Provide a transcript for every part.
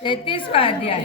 33वां अध्याय।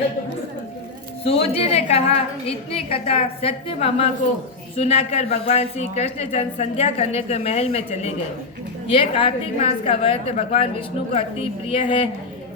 सूत जी ने कहा, इतनी कथा सत्यभामा को सुनाकर भगवान श्री कृष्णचंद्र संध्या करने के महल में चले गए। यह कार्तिक मास का व्रत भगवान विष्णु को अति प्रिय है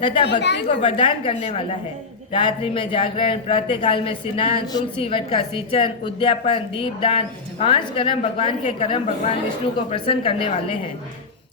तथा भक्ति को वरदान करने वाला है। रात्रि में जागरण, प्रातः काल में स्नान, तुलसी वट का सिंचन, उद्यापन, दीपदान, 5 कर्म भगवान के कर्म भगवान विष्णु को प्रसन्न करने वाले हैं,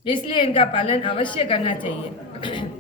इसलिए इनका पालन अवश्य करना चाहिए।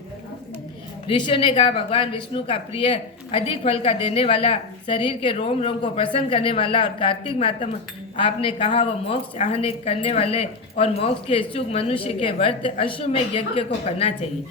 ऋषियों ने कहा, भगवान विष्णु का प्रिय, अधिक फल का देने वाला, शरीर के रोम रोम को प्रसन्न करने वाला और कार्तिक मातम आपने कहा वो मोक्ष चाहने करने वाले और मोक्ष के इच्छुक मनुष्य के व्रत अश्वमेध यज्ञ को करना चाहिए।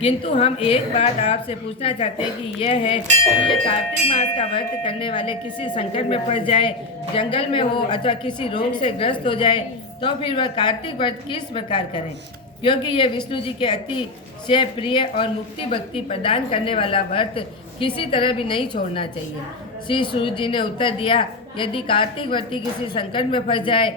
किंतु हम एक बात आपसे पूछना चाहते हैं कि यह है कि ये कार्तिक मास का व्रत करने वाले किसी संकट में फंस जाए, जंगल में हो अथवा किसी रोग से ग्रस्त हो जाए तो फिर वह कार्तिक व्रत किस प्रकार करें, क्योंकि यह विष्णु जी के अति से प्रिय और मुक्ति भक्ति प्रदान करने वाला व्रत किसी तरह भी नहीं छोड़ना चाहिए। श्री सूर्य जी ने उत्तर दिया, यदि कार्तिक व्रती किसी संकट में फंस जाए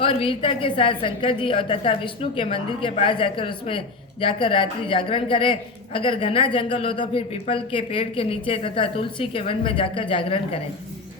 और वीरता के साथ शंकर जी और तथा विष्णु के मंदिर के पास जाकर उसमें जाकर रात्रि जागरण करे, अगर घना जंगल हो तो फिर पीपल के पेड़ के नीचे तथा तुलसी के वन में जाकर जागरण करें,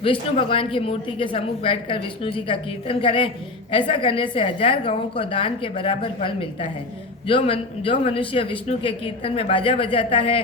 विष्णु भगवान की मूर्ति के सम्मुख बैठकर विष्णु जी का कीर्तन करें। ऐसा करने से 1000 गौओं को दान के बराबर फल मिलता है। जो मनुष्य विष्णु के कीर्तन में बाजा बजाता है,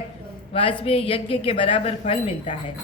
वाजपेयी यज्ञ के बराबर फल मिलता है।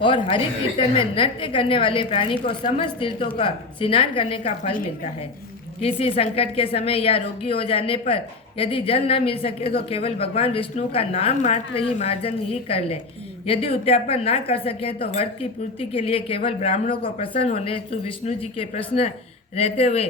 और हरि कीर्तन में नृत्य करने वाले प्राणी को समस्त तीर्थों का स्नान करने का फल मिलता है। किसी संकट के समय या रोगी हो जाने पर यदि जल न मिल सके तो केवल भगवान विष्णु का नाम मात्र ही मार्जन ही कर ले। यदि उद्यापन ना कर सके तो व्रत की पूर्ति के लिए केवल ब्राह्मणों को प्रसन्न होने तो विष्णु जी के प्रश्न रहते हुए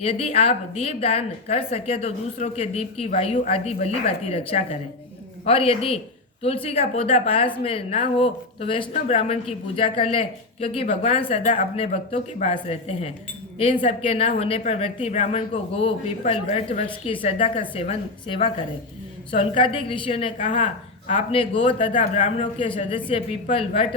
यदि आप दीप दान कर सके तो दूसरों के दीप की वायु आदि भली भांति रक्षा करें। और यदि तुलसी का पौधा पास में ना हो तो वैष्णव ब्राह्मण की पूजा कर ले, क्योंकि भगवान सदा अपने भक्तों के पास रहते हैं। इन सब के न होने पर व्रती ब्राह्मण को गो, पीपल, वट वृक्ष की श्रद्धा का सेवा करें। सौनकादिक ऋषियों ने कहा, आपने गो तथा ब्राह्मणों के सदस्य पीपल वट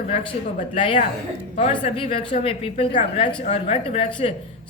वृक्ष को बतलाया और सभी वृक्षों में पीपल का वृक्ष और वट वृक्ष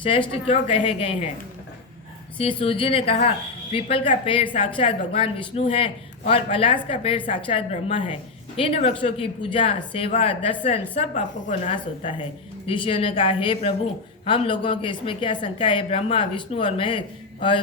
श्रेष्ठ क्यों कहे गए हैं। श्री सूर्य ने कहा, पीपल का पेड़ साक्षात भगवान विष्णु है और पलाश का पेड़ साक्षात ब्रह्मा है। इन वृक्षों की पूजा, सेवा, दर्शन सब पापों को नाश होता है। ऋषियों ने कहा, हे प्रभु, हम लोगों के इसमें क्या शंका है। ब्रह्मा, विष्णु और मैं और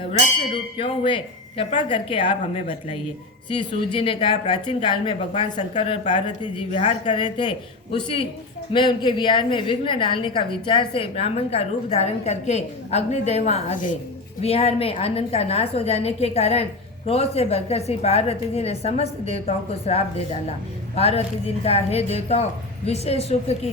वृक्ष रूप क्यों हुए, कृपा करके आप हमें बतलाइए। श्री सूर्य जी ने कहा, प्राचीन काल में भगवान शंकर और पार्वती जी विहार कर रहे थे, उसी में उनके विहार में विघ्न डालने का विचार से ब्राह्मण का रूप धारण करके अग्निदेव वहाँ आ गए। विहार में आनंद का नाश हो जाने के कारण क्रोध से भरकर श्री पार्वती जी ने समस्त देवताओं को श्राप दे डाला। पार्वती जी ने कहा, हे देवताओं, विशेष सुख की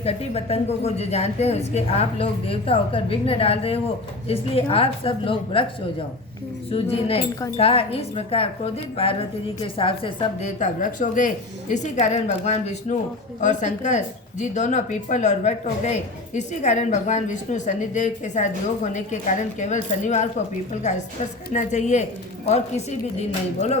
कटी पतंगों को जो जानते हैं उसके आप लोग देवता होकर विघ्न डाल रहे हो, इसलिए आप सब लोग वृक्ष हो जाओ। सूर्य जी ने कहा, इस प्रकार क्रोधित पार्वती जी के हिसाब से सब देवता वृक्ष हो गए। इसी कारण भगवान विष्णु और शंकर जी दोनों पीपल और वट हो गए। इसी कारण भगवान विष्णु शनिदेव के साथ योग होने के कारण केवल शनिवार को पीपल का स्पर्श करना चाहिए और किसी भी दिन नहीं। बोलो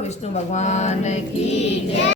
विष्णु भगवान की जय।